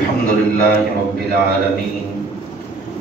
الحمد لله رب العالمين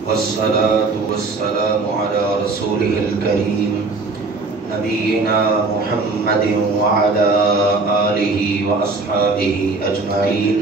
والصلاة والسلام على رسوله الكريم نبينا محمد وعلى آله وأصحابه أجمعين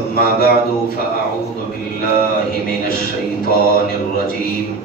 أما بعد فأعوذ بالله من الشيطان الرجيم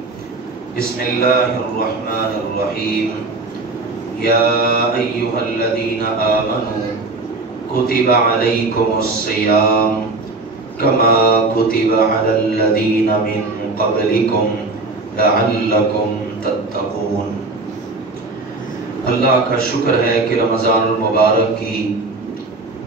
بسم الله الرحمن الرحيم يا أيها الذين آمنوا كتب عليكم الصيام كما كتب على الذين من قبلكم لعلكم تتقون۔ اللہ کا شکر ہے کہ رمضان المبارک کی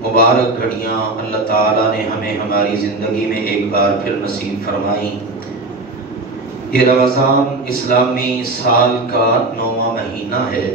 مبارک گھڑیاں اللہ تعالیٰ نے ہمیں ہماری زندگی میں ایک بار پھر نصیب فرمائی۔ یہ رمضان اسلامی سال کا 9واں مہینہ ہے۔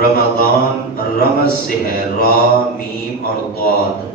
رمضان رمض سے ہے، را میم اور ضاد،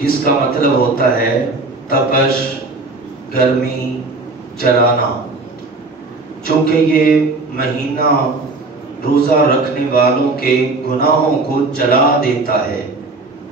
جس کا مطلب ہوتا ہے تپش، گرمی، جلانا۔ چونکہ یہ مہینہ روزہ رکھنے والوں کے گناہوں کو جلا دیتا ہے،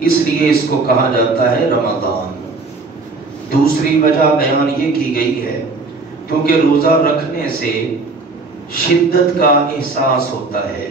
اس لیے اس کو کہا جاتا ہے رمضان۔ دوسری وجہ بیان یہ کی گئی ہے کیونکہ روزہ رکھنے سے شدت کا احساس ہوتا ہے،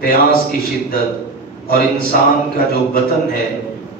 پیاس کی شدت، اور انسان کا جو بدن ہے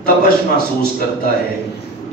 تپش محسوس کرتا ہے،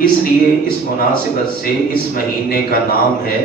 اس لیے اس مناسبت سے اس مہینے کا نام ہے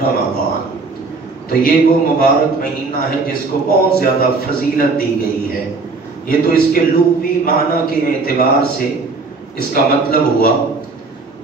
رمضان۔ تو یہ وہ مبارک مہینہ ہے جس کو بہت زیادہ فضیلت دی گئی ہے۔ یہ تو اس کے لغوی معنی کے اعتبار سے اس کا مطلب ہوا،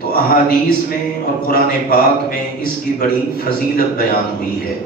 تو احادیث میں اور قرآن پاک میں اس کی بڑی فضیلت بیان ہوئی ہے۔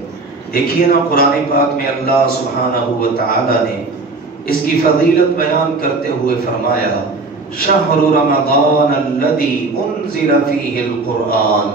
دیکھیے نا، قرآن پاک میں اللہ سبحانہ و تعالی نے اس کی فضیلت بیان کرتے ہوئے فرمایا شہر رمضان الذی انزل فیہ القرآن۔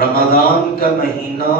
رمضان کا مہینہ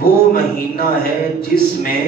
وہ مہینہ ہے جس میں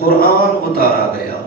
قرآن اتارا گیا۔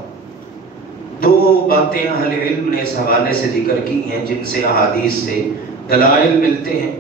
دو باتیں اہل علم نے اس حوالے سے ذکر کی ہیں جن سے احادیث سے دلائل ملتے ہیں۔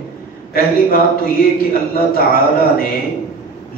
پہلی بات تو یہ کہ اللہ تعالی نے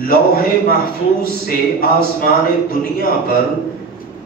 لوح محفوظ سے آسمان دنیا پر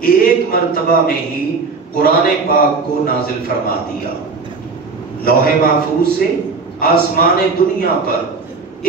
ایک مرتبہ میں ہی قرآن پاک کو نازل فرما دیا۔ لوح محفوظ سے آسمان دنیا پر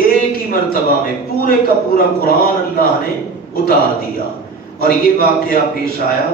ایک ہی مرتبہ میں پورے کا پورا قرآن اللہ نے اتار دیا، اور یہ واقعہ پیش آیا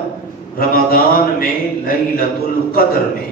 رمضان میں لیلۃ القدر میں۔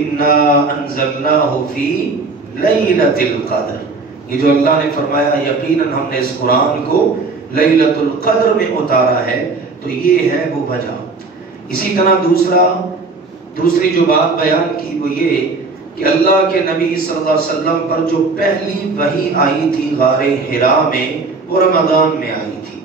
انا انزلناہ فی لیلۃ القدر، یہ جو اللہ نے فرمایا یقیناً ہم نے اس قرآن کو لیلۃ القدر میں اتارا ہے، تو یہ ہے وہ وجہ۔ اسی طرح دوسری جو بات بیان کی وہ یہ کہ اللہ کے نبی صلی اللہ علیہ وسلم پر جو پہلی وحی آئی تھی غار حرا میں، وہ رمضان میں آئی تھی۔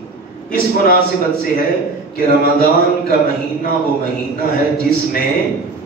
اس مناسبت سے ہے کہ رمضان کا مہینہ وہ مہینہ ہے جس میں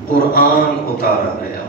قرآن اتارا گیا۔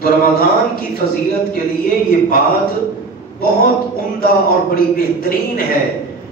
تو رمضان کی فضیلت کے لیے یہ بات بہت عمدہ اور بڑی بہترین ہے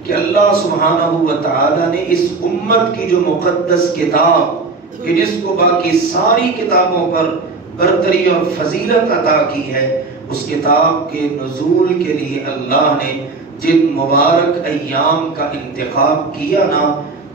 کہ اللہ سبحانہ و تعالی نے اس امت کی جو مقدس کتاب کہ جس کو باقی ساری کتابوں پر برتری اور فضیلت عطا کی ہے، اس کتاب کے نزول کے لیے اللہ نے جن مبارک ایام کا انتخاب کیا نا،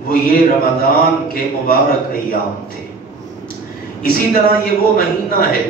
وہ یہ رمضان کے مبارک ایام تھے۔ اسی طرح یہ وہ مہینہ ہے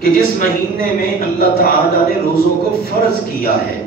کہ جس مہینے میں اللہ تعالی نے روزوں کو فرض کیا ہے۔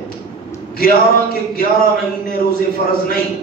11 کے 11 مہینے روزے فرض نہیں،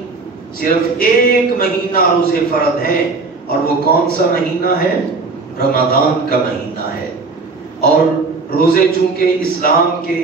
صرف ایک مہینہ روزے فرض ہیں، اور وہ کون سا مہینہ ہے؟ رمضان کا مہینہ ہے۔ اور روزے چونکہ اسلام کے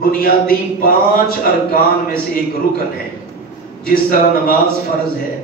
بنیادی 5 ارکان میں سے ایک رکن ہے، جس طرح نماز فرض ہے،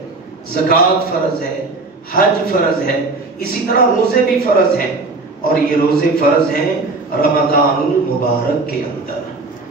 زکوٰۃ فرض ہے، حج فرض ہے، اسی طرح روزے بھی فرض ہیں، اور یہ روزے فرض ہیں رمضان المبارک کے اندر۔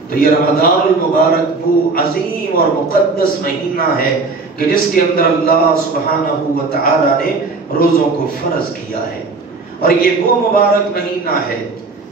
تو یہ رمضان المبارک وہ عظیم اور مقدس مہینہ ہے کہ جس کے اندر اللہ سبحانہ و تعالی نے روزوں کو فرض کیا ہے، اور یہ وہ مبارک مہینہ ہے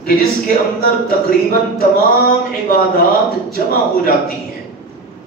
کہ جس کے اندر تقریباً تمام عبادات جمع ہو جاتی ہیں۔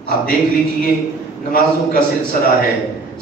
آپ دیکھ لیجئے، نمازوں کا سلسلہ ہے،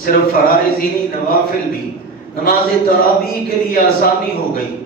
صرف فرائض ہی نہیں، نوافل بھی۔ نماز تراویح کے لیے آسانی ہو گئی،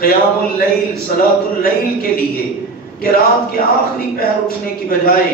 قیام اللیل، صلاۃ اللیل کے لیے کہ رات کے آخری پہر اٹھنے کی بجائے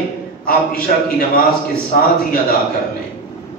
آپ عشاء کی نماز کے ساتھ ہی ادا کر لیں۔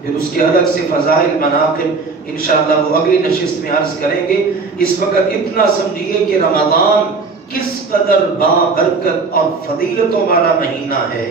پھر اس کے الگ سے فضائل مناقب انشاءاللہ وہ اگلی نشست میں عرض کریں گے۔ اس وقت اتنا سمجھیے کہ رمضان کس قدر بابرکت اور فضیلتوں والا مہینہ ہے۔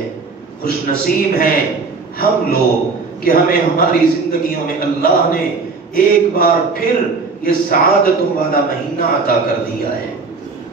خوش نصیب ہیں ہم لوگ کہ ہمیں ہماری زندگیوں میں اللہ نے ایک بار پھر یہ سعادتوں والا مہینہ عطا کر دیا ہے۔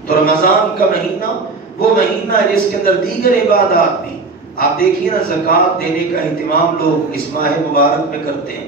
تو رمضان کا مہینہ وہ مہینہ ہے جس کے اندر دیگر عبادات بھی، آپ دیکھیے نا، زکوٰۃ دینے کا اہتمام لوگ اس ماہ مبارک میں کرتے ہیں،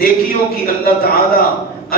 نیکیوں کی اللہ تعالیٰ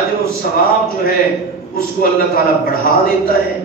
اجر و ثواب جو ہے اس کو اللہ تعالیٰ بڑھا دیتا ہے۔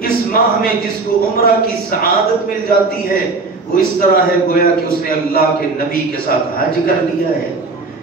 اس ماہ میں جس کو عمرہ کی سعادت مل جاتی ہے وہ اس طرح ہے گویا کہ اس نے اللہ کے نبی کے ساتھ حج کر لیا ہے۔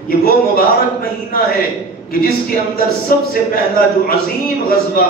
یہ وہ مبارک مہینہ ہے کہ جس کے اندر سب سے پہلا جو عظیم غزوہ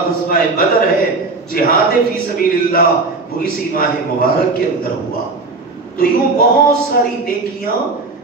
بدر ہے، جہاد فی سبیل اللہ، وہ اسی ماہ مبارک کے اندر ہوا۔ تو یوں بہت ساری نیکیاں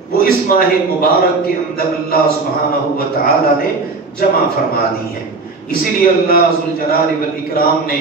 وہ اس ماہ مبارک کے اندر اللہ سبحانہ و تعالی نے جمع فرما دی ہیں۔ اسی لیے اللہ ذوالجلال والاکرام نے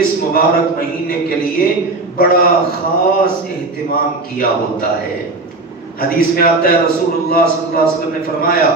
اس مبارک مہینے کے لیے بڑا خاص اہتمام کیا ہوتا ہے۔ حدیث میں آتا ہے رسول اللہ صلی اللہ علیہ وسلم نے فرمایا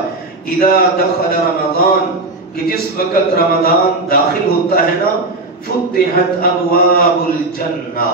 اذا دخل رمضان، کہ جس وقت رمضان داخل ہوتا ہے نا، فتحت ابواب الجنہ،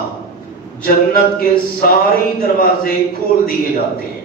جنت کے سارے دروازے کھول دیے جاتے ہیں۔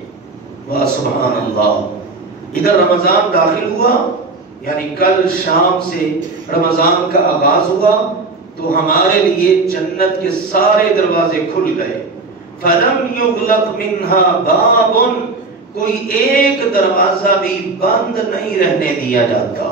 واہ سبحان اللہ! ادھر رمضان داخل ہوا یعنی کل شام سے رمضان کا آغاز ہوا تو ہمارے لیے جنت کے سارے دروازے کھل گئے۔ فَلَمْ يُغْلَقْ مِنْهَا بَابٌ، کوئی ایک دروازہ بھی بند نہیں رہنے دیا جاتا۔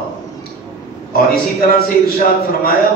اور اسی طرح سے ارشاد فرمایا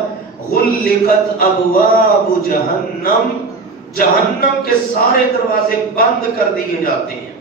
غُلِّقَتْ أَبْوَابُ جَهَنَّمْ، جہنم کے سارے دروازے بند کر دیے جاتے ہیں۔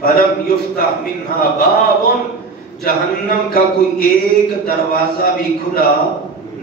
فَلَمْ يُفْتَحْ مِنْهَا بَابٌ، جہنم کا کوئی ایک دروازہ بھی کھلا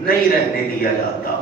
نہیں رہنے دیا جاتا۔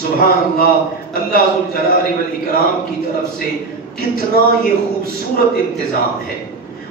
سبحان اللہ! اللہ ذوالجلال والاکرام کی طرف سے کتنا یہ خوبصورت انتظام ہے۔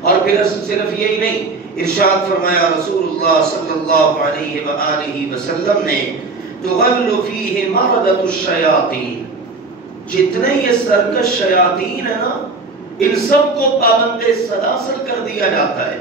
اور پھر صرف یہی نہیں، ارشاد فرمایا رسول اللہ صلی اللہ علیہ وآلہ وسلم نے تغل فیہ مردۃ الشیاطین، جتنے یہ سرکش شیاطین ہیں نا، ان سب کو پابند سلاسل کر دیا جاتا ہے،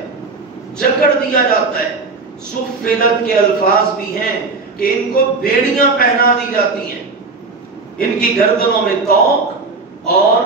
جکڑ دیا جاتا ہے۔ سفلت کے الفاظ بھی ہیں کہ ان کو بیڑیاں پہنا دی جاتی ہیں، ان کی گردنوں میں طوق اور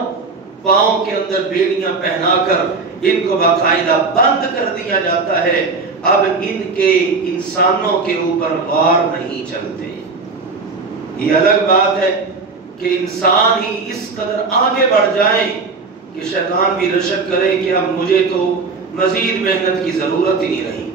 پاؤں کے اندر بیڑیاں پہنا کر ان کو باقاعدہ بند کر دیا جاتا ہے۔ اب ان کے انسانوں کے اوپر وار نہیں چلتے۔ یہ الگ بات ہے کہ انسان ہی اس قدر آگے بڑھ جائیں کہ شیطان بھی رشک کرے کہ اب مجھے تو مزید محنت کی ضرورت ہی نہیں رہی،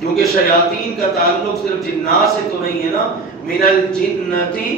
کیونکہ شیاطین کا تعلق صرف جنات سے تو نہیں ہے نا، من الجنتی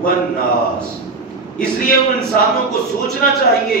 والناس۔ اس لیے ان انسانوں کو سوچنا چاہیے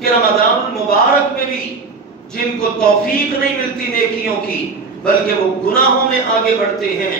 کہ رمضان المبارک میں بھی جن کو توفیق نہیں ملتی نیکیوں کی بلکہ وہ گناہوں میں آگے بڑھتے ہیں،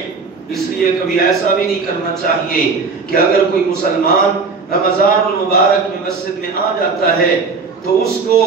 اس لیے کبھی ایسا بھی نہیں کرنا چاہیے کہ اگر کوئی مسلمان رمضان المبارک میں مسجد میں آ جاتا ہے تو اس کو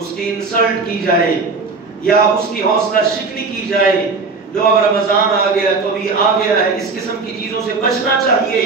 اس کی انسلٹ کی جائے یا اس کی حوصلہ شکنی کی جائے، لو اب رمضان آ گیا تو ابھی آ گیا ہے، اس قسم کی چیزوں سے بچنا چاہیے،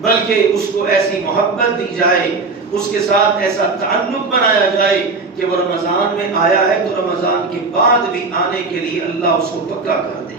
بلکہ اس کو ایسی محبت دی جائے، اس کے ساتھ ایسا تعلق بنایا جائے کہ وہ رمضان میں آیا ہے تو رمضان کے بعد بھی آنے کے لیے اللہ اس کو پکا کر دے۔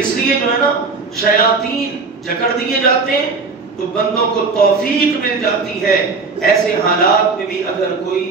اس لیے جو ہے نا، شیاطین جکڑ دیے جاتے ہیں تو بندوں کو توفیق مل جاتی ہے۔ ایسے حالات میں بھی اگر کوئی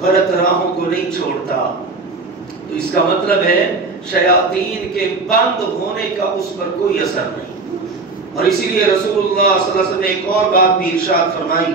غلط راہوں کو نہیں چھوڑتا تو اس کا مطلب ہے شیاطین کے بند ہونے کا اس پر کوئی اثر نہیں۔ اور اسی لیے رسول اللہ صلی اللہ علیہ وسلم نے ایک اور بات بھی ارشاد فرمائی۔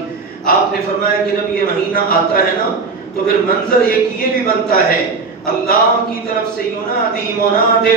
آپ نے فرمایا کہ جب یہ مہینہ آتا ہے نا تو پھر منظر ایک یہ بھی بنتا ہے، اللہ کی طرف سے ینادی مناد،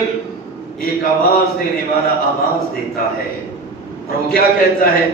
ایک آواز دینے والا آواز دیتا ہے، اور وہ کیا کہتا ہے؟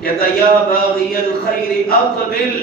کہتا یا باغی الخیر اقبل،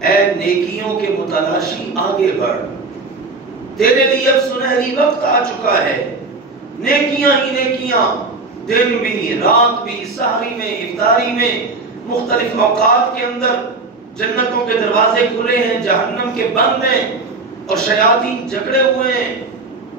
اے نیکیوں کے متلاشی آگے بڑھ، تیرے لیے اب سنہری وقت آ چکا ہے، نیکیاں ہی نیکیاں، دن بھی رات بھی، سحری میں افطاری میں، مختلف اوقات کے اندر جنتوں کے دروازے کھلے ہیں، جہنم کے بند ہیں اور شیاطین جکڑے ہوئے ہیں،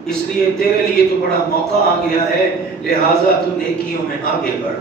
اس لیے تیرے لیے تو بڑا موقع آ گیا ہے، لہٰذا تو نیکیوں میں آگے بڑھ۔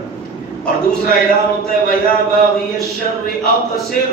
اور دوسرا اعلان ہوتا ہے وَيَا بَاغِيَ الشَّرِّ أَقْصِرْ،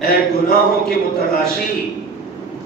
اے گناہوں کے متلاشی،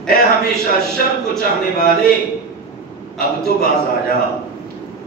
اے ہمیشہ شر کو چاہنے والے اب تو باز آ جا،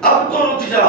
اب تو رک جا۔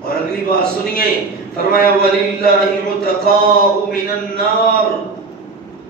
اور اگلی بات سنیے، فرمایا وَلِلَّهِ عُتَقَاءُ مِنَ النَّارِ،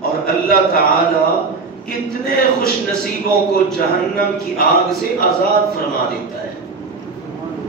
اور اللہ تعالی کتنے خوش نصیبوں کو جہنم کی آگ سے آزاد فرما دیتا ہے۔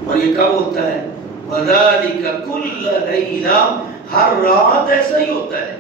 اور یہ کب ہوتا ہے؟ وَذَلِكَ كُلَّ لَيْلَةٍ، ہر رات ایسا ہی ہوتا ہے۔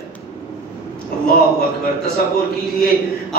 اللہ اکبر، تصور کیجئے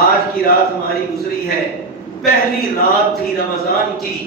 آج کی رات ہماری گزری ہے، پہلی رات تھی رمضان کی،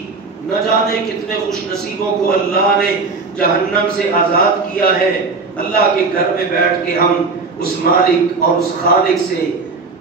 نہ جانے کتنے خوش نصیبوں کو اللہ نے جہنم سے آزاد کیا ہے۔ اللہ کے گھر میں بیٹھ کے ہم اس مالک اور اس خالق سے،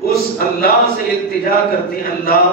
اس اللہ سے التجا کرتے ہیں، اللہ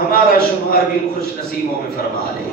ہمارا شمار بھی خوش نصیبوں میں فرما لے۔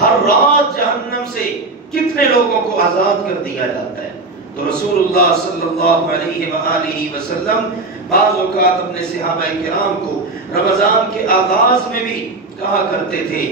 ہر رات جہنم سے کتنے لوگوں کو آزاد کر دیا جاتا ہے۔ تو رسول اللہ صلی اللہ علیہ وآلہ وسلم بعض اوقات اپنے صحابہ کرام کو رمضان کے آغاز میں بھی کہا کرتے تھے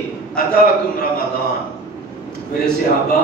اتاکم رمضان، میرے صحابہ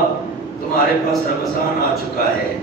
تمہارے پاس رمضان آ چکا ہے،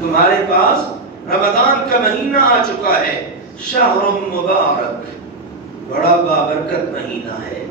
تمہارے پاس رمضان کا مہینہ آ چکا ہے، شہر مبارک، بڑا بابرکت مہینہ ہے،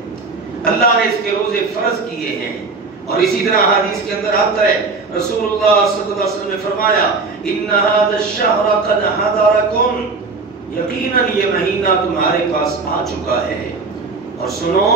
اللہ نے اس کے روزے فرض کیے ہیں۔ اور اسی طرح حدیث کے اندر آتا ہے رسول اللہ صلی اللہ علیہ وسلم نے فرمایا ان هذا الشهر قد حضركم، یقینا یہ مہینہ تمہارے پاس آ چکا ہے۔ اور سنو،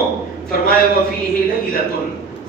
فرمایا وفیہ لیلۃ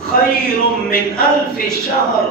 خیر من الف شہر،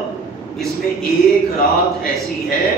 اس میں ایک رات ایسی ہے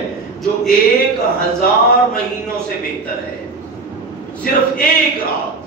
جو 1000 مہینوں سے بہتر ہے، صرف ایک رات۔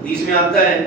حدیث میں آتا ہے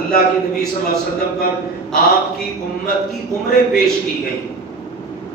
اللہ کے نبی صلی اللہ علیہ وسلم پر آپ کی امت کی عمریں پیش کی گئی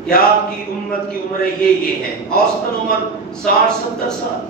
کہ آپ کی امت کی عمریں یہ ہیں، اوسطاً عمر 60-70 سال۔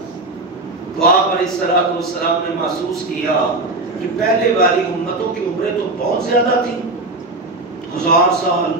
تو آپ علیہ السلام نے محسوس کیا کہ پہلے والی امتوں کی عمریں تو بہت زیادہ تھیں، 1000 سال،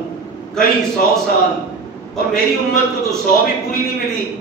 کئی 100 سال، اور میری امت کو تو 100 بھی پوری نہیں ملی۔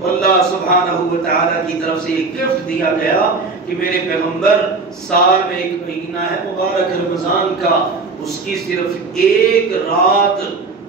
تو اللہ سبحانہ و تعالیٰ کی طرف سے ایک گفٹ دیا گیا کہ میرے پیغمبر، سال میں ایک مہینہ ہے مبارک رمضان کا، اس کی صرف ایک رات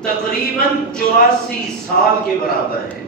تقریباً 84 سال کے برابر ہے۔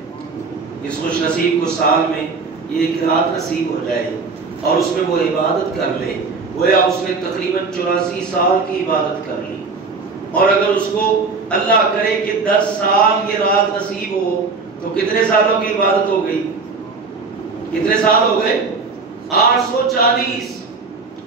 اس خوش نصیب کو سال میں ایک رات نصیب ہو جائے اور اس میں وہ عبادت کر لے، گویا اس نے تقریباً 84 سال کی عبادت کر لی۔ اور اگر اس کو اللہ کرے کہ 10 سال یہ رات نصیب ہو تو کتنے سالوں کی عبادت ہو گئی؟ کتنے سال ہو گئے؟ 840۔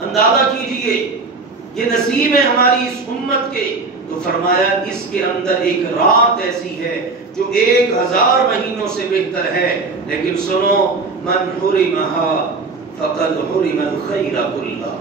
اندازہ کیجئے یہ نصیب ہے ہماری اس امت کے۔ تو فرمایا اس کے اندر ایک رات ایسی ہے جو 1000 مہینوں سے بہتر ہے، لیکن سنو من حرمها فقد حرم الخیر کلہ،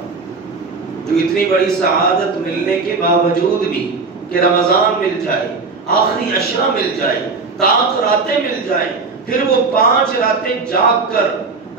جو اتنی بڑی سعادت ملنے کے باوجود بھی کہ رمضان مل جائے، آخری عشرہ مل جائے، طاق راتیں مل جائیں، پھر وہ 5 راتیں جاگ کر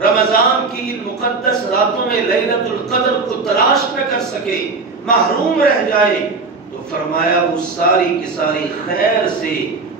رمضان کی ان مقدس راتوں میں لیلۃ القدر کو تلاش نہ کر سکے، محروم رہ جائے، تو فرمایا وہ ساری کی ساری خیر سے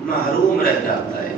محروم رہ جاتا ہے۔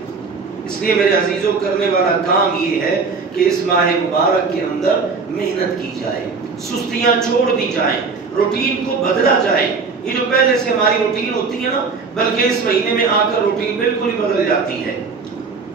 اس لیے میرے عزیزوں، کرنے والا کام یہ ہے کہ اس ماہ مبارک کے اندر محنت کی جائے، سستیاں چھوڑ دی جائیں، روٹین کو بدلا جائے۔ یہ جو پہلے سے ہماری روٹین ہوتی ہے نا، بلکہ اس مہینے میں آ کر روٹین بالکل ہی بدل جاتی ہے۔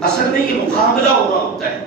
اصل میں یہ مقابلہ ہو رہا ہوتا ہے،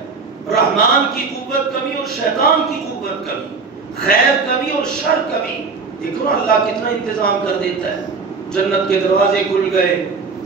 رحمان کی قوت کبھی اور شیطان کی قوت کبھی، خیر کبھی اور شر کبھی۔ دیکھو نا اللہ کتنا انتظام کر دیتا ہے، جنت کے دروازے کھل گئے،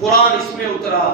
قرآن اس میں اترا،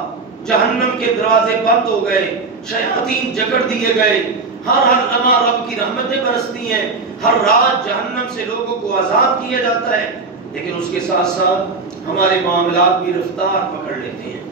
جہنم کے دروازے بند ہو گئے، شیاطین جکڑ دیے گئے، ہر لمحہ رب کی رحمتیں برستی ہیں، ہر رات جہنم سے لوگوں کو آزاد کیا جاتا ہے۔ لیکن اس کے ساتھ ساتھ ہمارے معاملات بھی رفتار پکڑ لیتے ہیں۔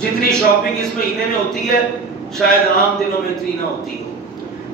جتنی شاپنگ اس مہینے میں ہوتی ہے شاید عام دنوں میں اتنی نہ ہوتی ہو،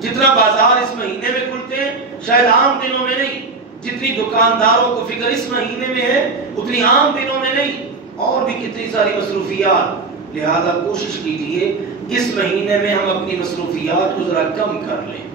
جتنا بازار اس مہینے میں کھلتے ہیں شاید عام دنوں میں نہیں، جتنی دکانداروں کو فکر اس مہینے میں ہے اتنی عام دنوں میں نہیں، اور بھی کتنی ساری مصروفیات۔ لہذا کوشش کیجئے اس مہینے میں ہم اپنی مصروفیات کو ذرا کم کر لیں،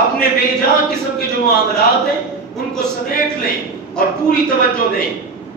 اپنے بے جان قسم کے جو معاملات ہیں ان کو سمیٹ لیں اور پوری توجہ دیں۔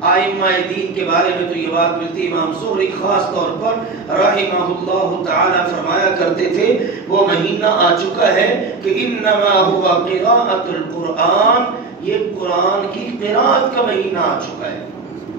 ائمہ دین کے بارے میں تو یہ بات ملتی ہے، امام زہری خاص طور پر رحمہ اللہ تعالی فرمایا کرتے تھے وہ مہینہ آ چکا ہے کہ انما هو قراءۃ القرآن، یہ قرآن کی قراءت کا مہینہ آ چکا ہے،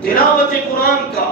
تلاوت قرآن کا۔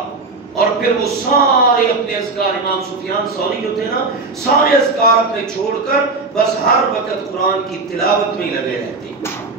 اور پھر وہ سارے اپنے اذکار، امام سفیان ثوری جو تھے نا، سارے اذکار اپنے چھوڑ کر بس ہر وقت قرآن کی تلاوت میں ہی لگے رہتے،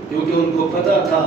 کیونکہ ان کو پتا تھا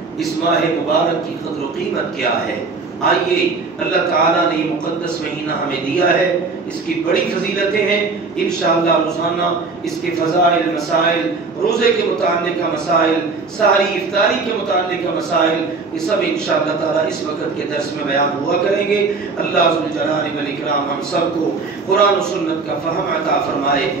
اس ماہ مبارک کی قدر و قیمت کیا ہے۔ آئیے اللہ تعالیٰ نے یہ مقدس مہینہ ہمیں دیا ہے، اس کی بڑی فضیلتیں ہیں، انشاءاللہ روزانہ اس کے فضائل، مسائل، روزے کے متعلق کا مسائل، سحری افطاری کے متعلق کا مسائل، یہ سب انشاءاللہ تعالیٰ اس وقت کے درس میں بیان ہوا کریں گے۔ اللہ ذوالجلال والاکرام ہم سب کو قرآن و سنت کا فہم عطا فرمائے،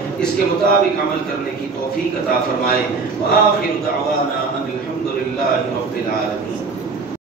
اس کے مطابق عمل کرنے کی توفیق عطا فرمائے۔ وآخر دعوانا ان الحمد للہ رب العالمین۔